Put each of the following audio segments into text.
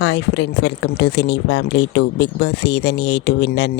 Hi friends, welcome to cine family 2. Bigg Boss season 8 winner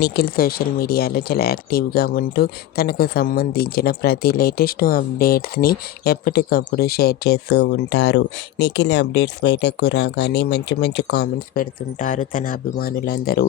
Nikhil social మీడియాలో చాలా యాక్టివ్గా ఉంటూ తనకు సంబంధించిన ప్రతి లేటెస్ట్ అప్డేట్స్ని ఎప్పటికప్పుడు షేర్ చేస్తూ ఉంటారు. నిఖిల్ అప్డేట్స్ బయటకు రాగానే మంచి మంచి కామెంట్స్ పెడుతుంటారు తన అభిమానులందరూ.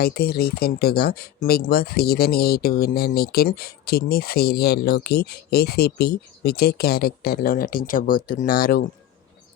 అయితే రీసెంట్గా Bigg Boss season 8 winner Nikhil Chinni సీరియల్లోకి ఏసీపీ విజయ్ క్యారెక్టర్లో నటించబోతున్నారు.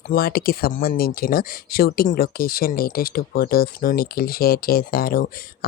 వాటికి సంబంధించిన షూటింగ్ లొకేషన్ లేటెస్ట్ ఫొటోస్ను నిఖిల్ షేర్ చేశారు.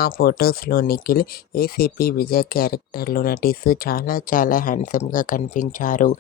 ఆ ఫొటోస్లో నిఖిల్ ఏసీపీ విజయ్ క్యారెక్టర్లో నటిస్తూ చాలా హ్యాండ్సమ్గా కనిపించారు.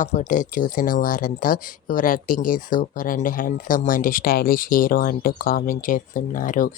ఆ ఫొటోస్ చూసిన వారంతా your acting is super and handsome and stylish hero అంటూ కామెంట్ చేస్తున్నారు.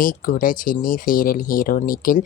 మీకు కూడా చిన్ని serial hero Nikhil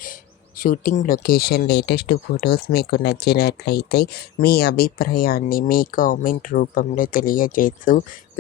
shooting location latest photos మీకు నచ్చినట్లయితే మీ అభిప్రాయాన్ని మీ కామెంట్ రూపంలో తెలియజేస్తూ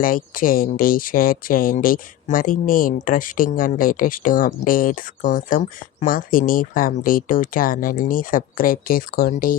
లైక్ చేయండి, షేర్ చేయండి. మరిన్ని ఇంట్రెస్టింగ్ అండ్ లేటెస్ట్ అప్డేట్స్ కోసం మా సినీ ఫ్యామిలీ 2 ఛానల్ని సబ్స్క్రైబ్ చేసుకోండి.